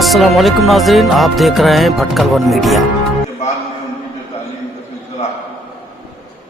अस्सलाम वालेकुम नाज़रीन, आप देख रहे हैं भटकल वन मीडिया। के बाद में उनकी जो तालीम का सिलसिला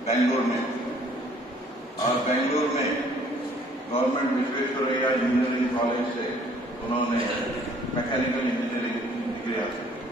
बेंगलोर में, और बेंगलोर में गवर्नमेंट विश्वेश्वरैया इंजीनियरिंग कॉलेज से उन्होंने मैकेनिकल इंजीनियरिंग डिग्री हासिल की।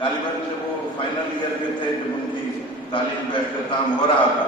तालिबान से वो फाइनल ईयर के थे जब उनकी तालीम का अख्ताम हो रहा था,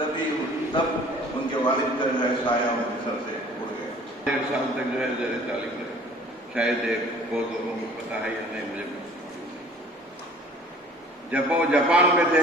तब उनके वालिद का जो है साया उनके सर से उड़ गया। 1.5 साल तक जो है ज़ेर तालीम रहे, शायद बहुत लोगों को पता है या नहीं मुझे। जब वो जापान में थे,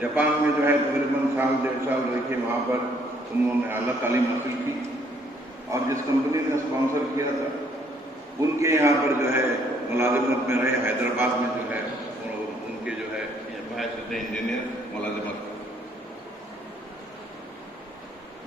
जापान में जो है तकरीबन 1.5 साल रह के वहाँ पर उन्होंने आला तालीम हासिल की, और जिस कंपनी ने स्पॉन्सर किया था उनके यहाँ पर जो है मुलाजमत में रहे। हैदराबाद में जो है उनके जो है बायसत इंजीनियर मुलाजमत।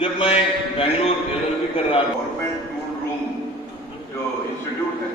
जब मैं बेंगलोर LLB कर रहा, गवर्नमेंट टूल रूम जो इंस्टीट्यूट है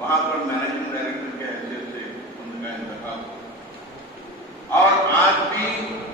वहाँ पर मैनेजिंग डायरेक्टर के हैसियत से उनका इंतखाब, और आज भी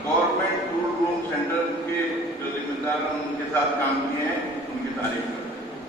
गवर्नमेंट टूल रूम सेंटर के जो जिम्मेदार उनके साथ काम किए हैं उनकी तारीफ करते हैं।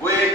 वो एक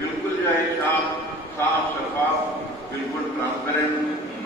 बिल्कुल जो है साफ शफाफ, बिल्कुल ट्रांसपेरेंट,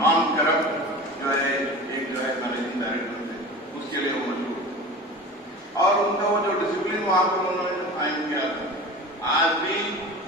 नॉन करप्ट जो है एक जो है मैनेजिंग डायरेक्टर थे, उसके लिए वो मशहूर। और उनका वो जो डिसिप्लिन वहाँ पर उन्होंने कायम किया था, आज भी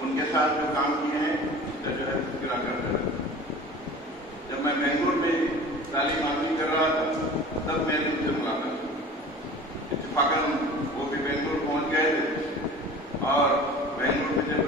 उनके साथ जो काम किए हैं उसका जो है तस्करा करते रहते। जब मैं बेंगलोर में तालीम हासिल कर रहा था तब मेरी उनसे मुलाकात हुई। इत्तेफाकन वो भी बेंगलोर पहुँच गए थे, और बेंगलोर में जब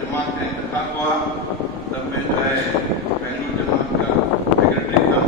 जमात का इंतखाब हुआ तब मैं जो है बेंगलोर जमात का सेक्रेटरी था,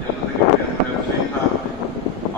जनरल सेक्रेटरी हमारे हुसैन साहब,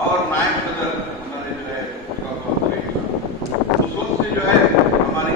और नायब सदर हमारे जो है उस वक्त से जो है हमारी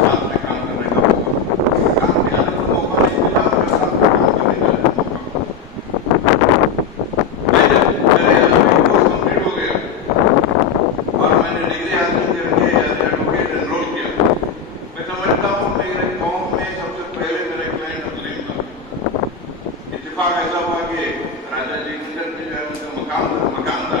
ऐसा हुआ कि राजा जी इंदर से जो है उनका मकान था,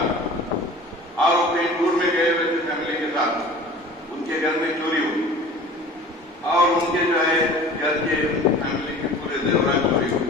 और वो कहीं टूर में गए हुए थे फैमिली के साथ, उनके घर में चोरी हुई, और उनके जो है घर के फैमिली के पूरे जेवरात चोरी हुई।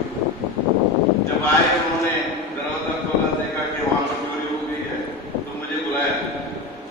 जब आए उन्होंने दरवाजा खोला, देखा कि वहाँ पर चोरी हो गई है, तो मुझे बुलाया।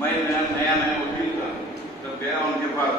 मैं नया वकील था, तब गया उनके पास,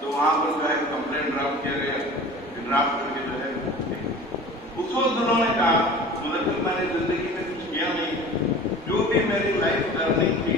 तो वहाँ पर जो है कंप्लेंट ड्राफ्ट किया गया। ड्राफ्ट करके जो है उस वक्त उन्होंने कहा, मुदक्किर मैंने जिंदगी में कुछ किया नहीं, जो भी मेरी लाइफ अर्निंग थी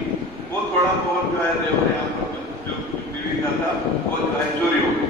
वो थोड़ा बहुत जो है देवर यहाँ पर जो बीवी का था वो जो है चोरी हो गई।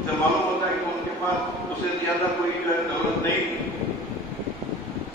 उसे मालूम होता है कि उनके पास उससे ज्यादा कोई जो है दौलत नहीं थी।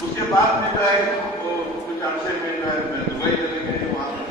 उसके बाद में जो है वो कुछ अरसे में जो है मैं दुबई चले गए। वहाँ पर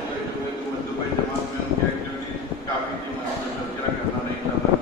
दुबई जमात में उनकी एक्टिविटी काफ़ी थी, मैं आपसे तस्करा करना नहीं चाहता।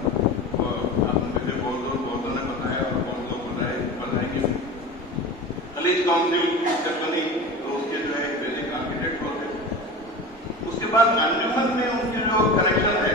खलीज काउंसिल बनी, तो उसके जो है बेसिक आर्किटेक्ट होते। उसके बाद अंजुमन में उनके जो कनेक्शन है,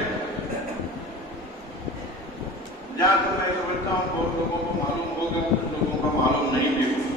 जहाँ तक मैं समझता हूँ बहुत लोगों को मालूम होगा, कुछ लोगों का मालूम नहीं भी होगा।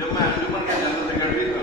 जब मैं अंजुमन का जनरल सेक्रेटरी था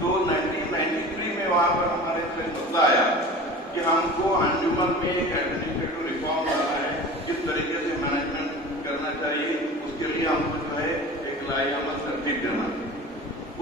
तो 1993 में वहाँ पर हमारे से मुद्दा आया कि हमको अंजुमन में एक एडमिनिस्ट्रेटिव रिफॉर्म लाना है, किस तरीके से मैनेजमेंट करना चाहिए, उसके लिए हमको जो है लायामत तरतीब देना।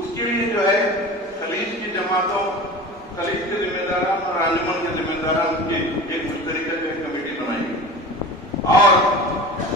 उसके लिए जो है खलीज की जमातों, खलीज के जिम्मेदारान और अंजुमन के जिम्मेदारान की एक उस तरीके से कमेटी बनाई गई, और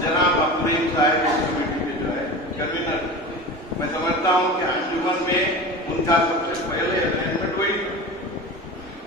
जनाब अब्दुल साहब इस कमेटी के जो है कन्वीनर। मैं समझता हूँ कि अंजुमन में उनका सबसे पहले असाइनमेंट हुई,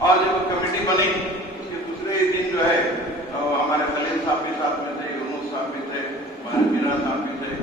और जब कमेटी बनी उसके दूसरे ही दिन जो है हमारे खलील साहब भी साथ में थे, यूनुस साहब भी थे, मीरा साहब भी थे,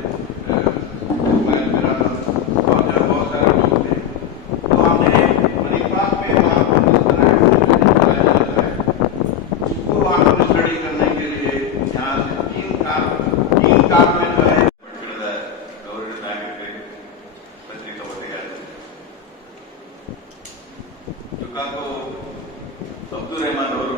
ಅಬ್ದುಲ್ ರೆಹಮಾನ್ ಅವರು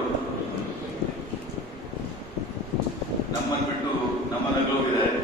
ನಮ್ಮನ್ನು ಬಿಟ್ಟು ನಮ್ಮನ್ನು ಹೋಗಿದ್ದಾರೆ.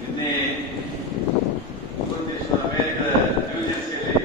ನಿನ್ನೆ ಅಮೆರಿಕದ ನ್ಯೂ ಜೆರ್ಸಿಯಲ್ಲಿ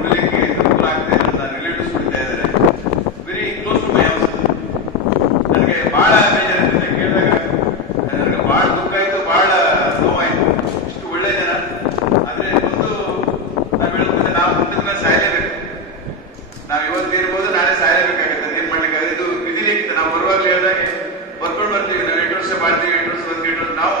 ಬಾಳ್ತೀವಿ ಹೆಡ್ರಸ್ ವರ್ಗೇಟರ್ಸ್. ನಾವು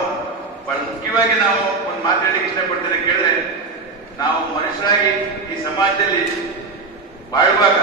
ಬಹಳ ಮುಖ್ಯವಾಗಿ ನಾವು ಒಂದು ಮಾತಾಡಲಿಕ್ಕೆ ಇಷ್ಟಪಡ್ತೇನೆ ಕೇಳಿದ್ರೆ, ನಾವು ಮನುಷ್ಯರಾಗಿ ಈ ಸಮಾಜದಲ್ಲಿ ಬಾಳುವಾಗ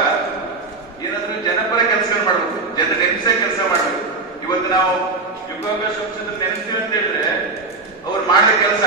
ಏನಾದ್ರೂ ಜನಪರ ಕೆಲಸಗಳು ಮಾಡಬೇಕು, ಜನರ ನೆನಪಿಸೋ ಕೆಲಸ ಮಾಡಬೇಕು. ಇವತ್ತು ನಾವು ಯುಗಾಗ ಸಂಸದ ನೆನೆಸ್ತೀವಿ ಅಂತ ಹೇಳಿದ್ರೆ ಅವ್ರು ಮಾಡಿದ ಕೆಲಸ,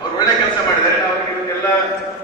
ಅವ್ರು ಒಳ್ಳೆ ಕೆಲಸ ಮಾಡಿದ್ದಾರೆ. ಅವ್ರಿಗೆಲ್ಲ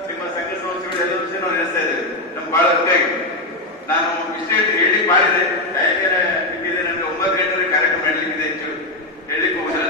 ನಿಮ್ಮ ಸಂಘ ಸಂಸ್ಥೆಗಳು ಎಲ್ಲರೂ ಸಹ ನಾವು ನೆನೆಸ್ತಾ ಇದ್ದೇವೆ. ನಮ್ಗೆ ಬಹಳ ಅರ್ಥವಾಗಿದೆ. ನಾನು ವಿಷಯ ಹೇಳಿ ಮಾಡಿದೆ, ಟೈಮೇನೆ ಬಿಟ್ಟಿದೆ, ನನಗೆ 9 ಗಂಟೆಗೆ ಕಾರ್ಯಕ್ರಮ ಮಾಡಲಿಕ್ಕಿದೆ ಹೆಚ್ಚು ಹೇಳಲಿಕ್ಕೆ ಹೋಗಲ್ಲ.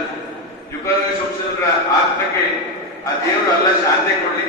ಯುಗಾಗ ಸಂಸದರ ಆತ್ಮಕ್ಕೆ ಆ ದೇವರು ಎಲ್ಲ ಶಾಂತಿ ಕೊಡ್ಲಿ.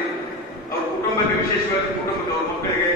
ಅವ್ರ ಕುಟುಂಬಕ್ಕೆ, ವಿಶೇಷವಾಗಿ ಕುಟುಂಬಕ್ಕೆ, ಅವ್ರ ಮಕ್ಕಳಿಗೆ,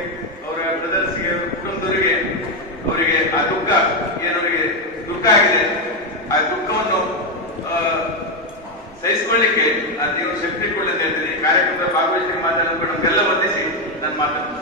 ಅವರ ಬ್ರದರ್ಸ್ಗೆ, ಕುಟುಂಬದವರಿಗೆ, ಅವರಿಗೆ ಆ ದುಃಖ ಏನವರಿಗೆ ದುಃಖ ಆಗಿದೆ, ಆ ದುಃಖವನ್ನು ಸಹಿಸಿಕೊಳ್ಳಿಕ್ಕೆ ಆ ದೇವರು ಶಕ್ತಿ ಕೊಡಲಿ ಅಂತ ಹೇಳ್ತೀನಿ. ಕಾರ್ಯಕ್ರಮದ ಭಾಗವಹಿಸಿ ಮಾತಾಡೋದು ನಮಗೆಲ್ಲ ವಂದಿಸಿ ನಾನು ಮಾತಾಡ್ತೀನಿ.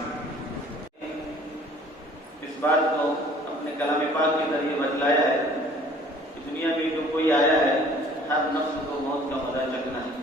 इस बात को अपने कलाम पाक के जरिए बतलाया है कि दुनिया में जो कोई आया है, हर नफ्स को मौत का मजा चखना है।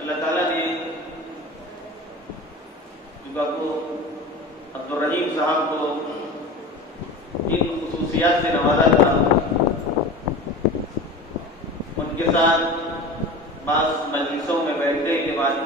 अल्लाह ताला ने को अब्दुल रहीम साहब को इन खुसूसियात से नवाजा था। उनके साथ बास मजलिसों में बैठने के बाद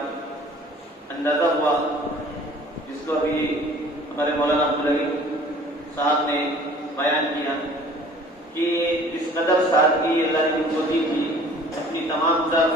अंदाजा हुआ, जिसको अभी हमारे मौलाना अब्दुल रहीम साहब ने बयान किया, कि इस कदर सादगी अल्लाह ने उनको दी थी, अपनी तमाम तर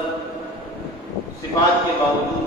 सिफात के बावजूद।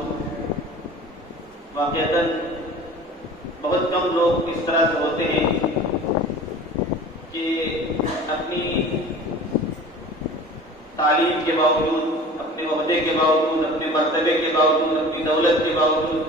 वाक़ईतन बहुत कम लोग इस तरह से होते हैं कि अपनी तालीम के बावजूद, अपने ओहदे के बावजूद, अपने मर्तबे के बावजूद, अपनी दौलत के बावजूद,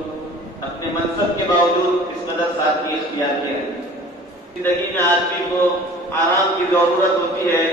अपने मनसब के बावजूद इस कदर सादगी इख्तियार किया है। जिंदगी में आदमी को आराम की जरूरत होती है,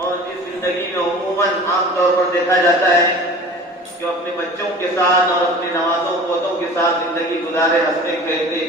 और इस जिंदगी में उमूमन आमतौर पर देखा जाता है कि अपने बच्चों के साथ और अपने नवाजों पोतों के साथ जिंदगी गुजारे, हंसते खेलते।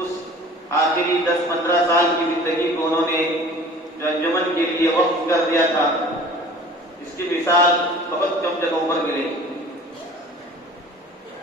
उस आखिरी 10-15 साल की जिंदगी को उन्होंने जो अंजुमन के लिए वक्फ कर दिया था, इसकी मिसाल बहुत कम जगहों पर मिली।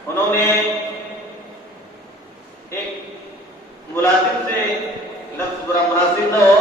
उन्होंने एक मुलाजिम से, लफ्ज बुरा मुनासिब न हो,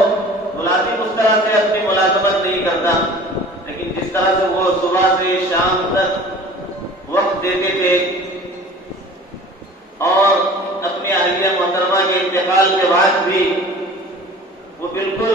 मुलाजिम उस तरह से अपनी मुलाजमत नहीं करता, लेकिन जिस तरह से वो सुबह से शाम तक वक्त देते थे, और अपनी अहलिया मोहतरमा के इंतकाल के बाद भी वो बिल्कुल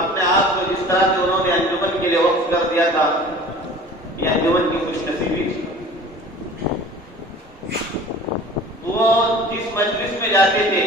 अपने आप को जिस तरह से उन्होंने अंजुमन के लिए वक्त कर दिया था, ये अंजुमन की खुशनसीबी थी। वो जिस मजलिस में जाते थे,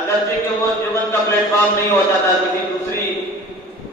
अगरचे कि वो अंजुमन का प्लेटफॉर्म नहीं होता था, किसी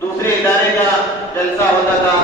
दूसरे इदारे का जलसा होता था,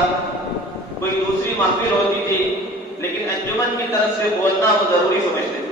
कोई दूसरी महफिल होती थी, लेकिन अंजुमन की तरफ से बोलना वो जरूरी समझते थे।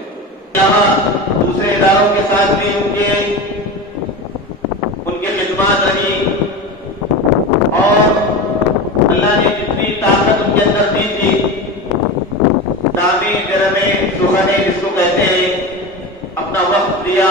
यहाँ दूसरे इदारों के साथ भी उनके खिदमत रही, और अल्लाह ने जितनी ताकत उनके अंदर दी थी, दामे गरमे सुहाने जिसको कहते हैं, अपना वक्त दिया,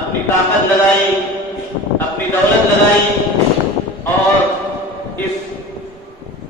अपनी ताकत लगाई, अपनी दौलत लगाई, और इस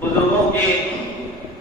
बुजुर्गों के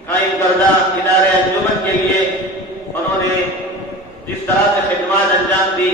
कायम करदा इदारे अंजुमन के लिए उन्होंने जिस तरह से खिदमत अंजाम दी,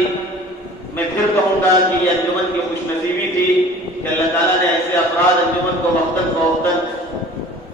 मैं फिर कहूँगा कि ये अंजुमन की खुशनसीबी थी कि अल्लाह ताला ने ऐसे अफराद अंजुमन को वक्तन फवक्तन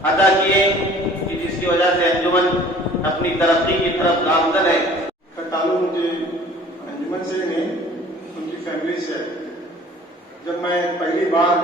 अता किए कि जिसकी वजह से अंजुमन अपनी तरक्की की तरफ गामजन है। ताल्लुक मुझे अंजुमन से नहीं, उनकी फैमिली से। जब मैं पहली बार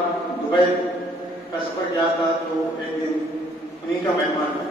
दुबई का सफर किया था, तो एक दिन उन्हीं का मेहमान है,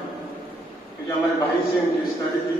क्योंकि हमारे भाई से उनकी स्टडी थी,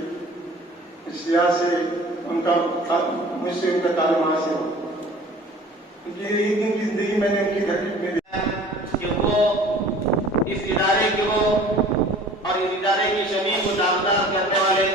इस लिहाज से उनका मुझसे उनका ताल्लुक वहाँ से हो। उनकी एक दिन की जिंदगी मैंने उनकी तकलीफ में कि वो इस इदारे के हो और इस इदारे की शमीन को दामदार करने वाले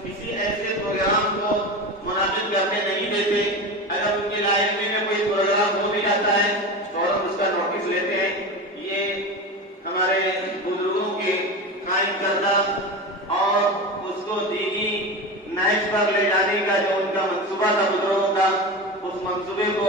किसी ऐसे प्रोग्राम को मुनाजिम करने नहीं देते। अगर उनके लाइब्रेरी में कोई प्रोग्राम हो भी जाता है तो हम उसका नोटिस लेते हैं। ये हमारे बुजुर्गों के कायम करदा और उसको दीनी नहज पर ले जाने का जो उनका मंसूबा था बुजुर्गों का, उस मंसूबे को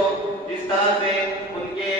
जिस तरह से उनके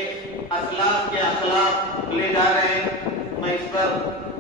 असलाफ के अखलाक ले जा रहे हैं, मैं इस पर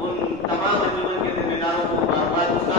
उन तमाम अंजुमन के जिम्मेदारों को मुबारकबाद दूंगा।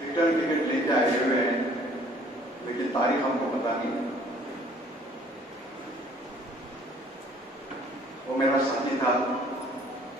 रिटर्न टिकट लेके आए हुए हैं, लेकिन तारीख हमको पता नहीं। मेरा साथी था,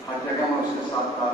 हर जगह मैं उसके साथ था।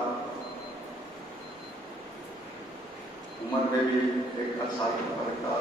उम्र में भी 1 साल का फर्क था,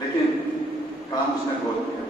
लेकिन काम उसने बहुत किया।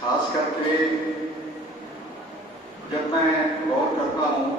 खास करके जब मैं गौर करता हूँ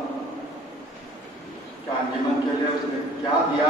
कि अंजुमन के लिए उसने क्या दिया,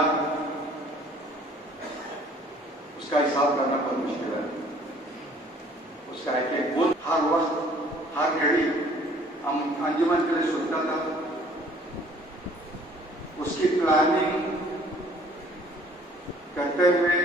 उसका हिसाब करना बहुत मुश्किल है। उसका एक बोल हर वक्त हर घड़ी हम अंजुमन के लिए सोचता था। उसकी प्लानिंग करते हुए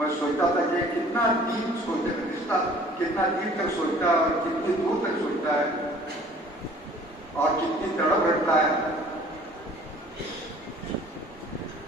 मैं सोचता था कि कितना डीप सोचता, कितना डीप तक सोचता है और कितनी दूर तक सोचता है और कितनी तड़प रखता है।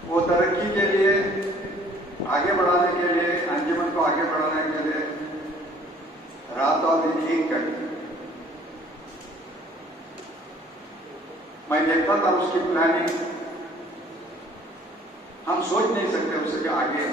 वो तरक्की के लिए, आगे बढ़ाने के लिए, अंजुमन को आगे बढ़ाने के लिए रात और दिन एक करती। मैं देखता था उसकी प्लानिंग, हम सोच नहीं सकते उससे आगे।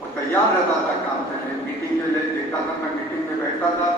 वो तैयार रहता था काम के लिए, मीटिंग के लिए। देखता था मैं मीटिंग में बैठता था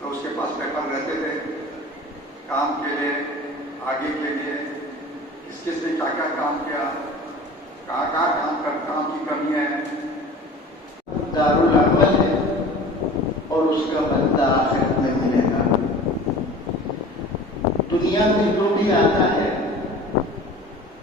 तो उसके पास पेपर रहते थे काम के लिए, आगे के लिए, किस किस ने क्या क्या काम किया, कहाँ काम की कमी है। दारुल अमल है और उसका बदला आखिरत में मिलेगा। दुनिया में जो भी आता है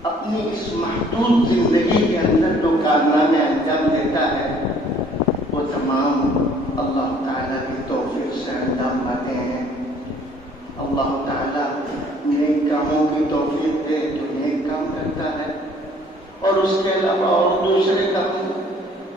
अपनी इस महदूद जिंदगी के अंदर जो कारनामे अंजाम देता है वो तमाम अल्लाह ताला की तौफीक से अंजाम पाते हैं। अल्लाह ताला नेक कामों की तौफीक दे तो नेक काम करता है, और उसके अलावा और दूसरे कामों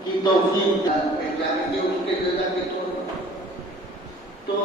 की तौफीक पहचानेंगे उसके जगह के तौर पर। तो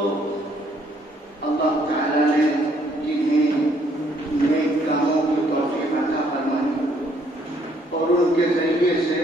अल्लाह ताला ने जिन्हें नेक कामों की तौफीक अता फरमाई और उनके जरिए से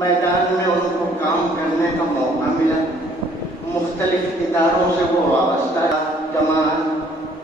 मैदान में उनको काम करने का मौका मिला। मुख्तलिफ इदारों से वो वाबस्ता, जमात,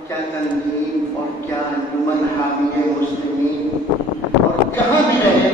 क्या तंजीम और क्या अंजुमन हामिये मुस्लिमीन, और जहाँ भी रहे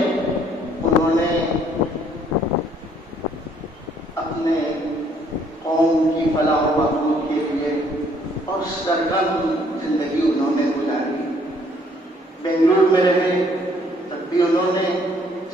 उन्होंने अपने कौम की फलाह व बहबूद के लिए और सरगर्म जिंदगी उन्होंने गुजारी। बेंगलुरु में रहे तब भी उन्होंने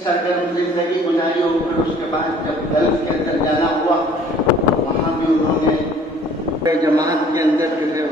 सरगर्म जिंदगी गुजारी, और फिर उसके बाद जब गल्फ के अंदर जाना हुआ तो वहाँ भी उन्होंने जमात के अंदर जो है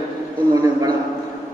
उन्होंने बड़ा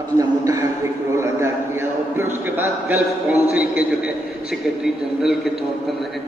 अपना मुतहर्रिक रोल अदा किया, और फिर उसके बाद गल्फ काउंसिल के जो है सेक्रेटरी जनरल के तौर पर रहे।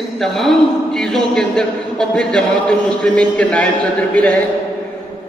इन तमाम चीज़ों के अंदर, और फिर जमात मुस्लिमीन के नायब सदर भी रहे।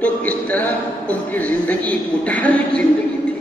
तो इस तरह उनकी जिंदगी एक मुतहर्रिक जिंदगी थी।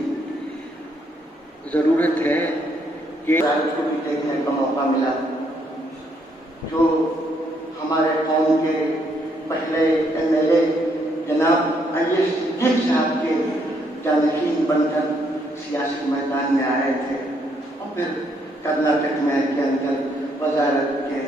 जरूरत है कि को भी देखने का मौका मिला। जो हमारे कौम के पहले MLA जनाब आईएस सिद्दीक साहब के जानशीन बनकर सियासी मैदान में आए थे, और फिर कर्नाटक में के अंदर वजारत के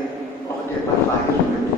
ओहदे पर फाइज हुए थे।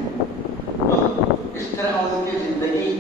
तो इस तरह उनकी जिंदगी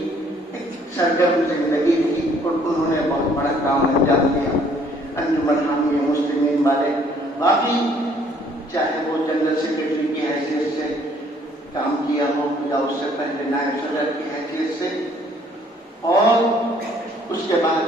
एक सरगर्म जिंदगी थी, और उन्होंने बहुत बड़ा काम अंजाम दिया। अंजुमन हामिये मुस्लिमीन वाले बाकी, चाहे वो जनरल सेक्रेटरी की हैसियत से काम किया हो या उससे पहले नायब सदर की हैसियत से, और उसके बाद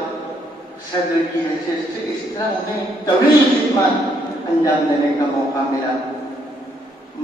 सदर की हैसियत से, इस तरह उन्हें तवील खिदमत अंजाम देने का मौका मिला।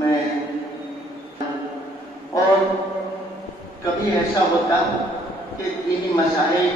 मैं और कभी ऐसा होता कि दीनी मसाइल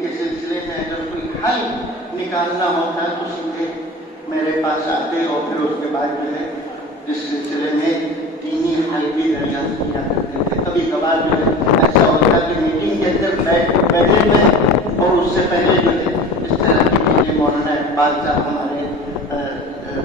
के सिलसिले में अगर कोई हल निकालना होता तो सीधे मेरे पास आते, और फिर उसके बाद जो है जिस सिलसिले में दीनी हल भी दरियाफ्त किया करते थे। कभी कभार जो है ऐसा होता कि मीटिंग के अंदर बैठे में, और उससे पहले जो है इस तरह की चीजें मौलाना इकबाल साहब हमारे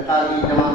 काजी जमा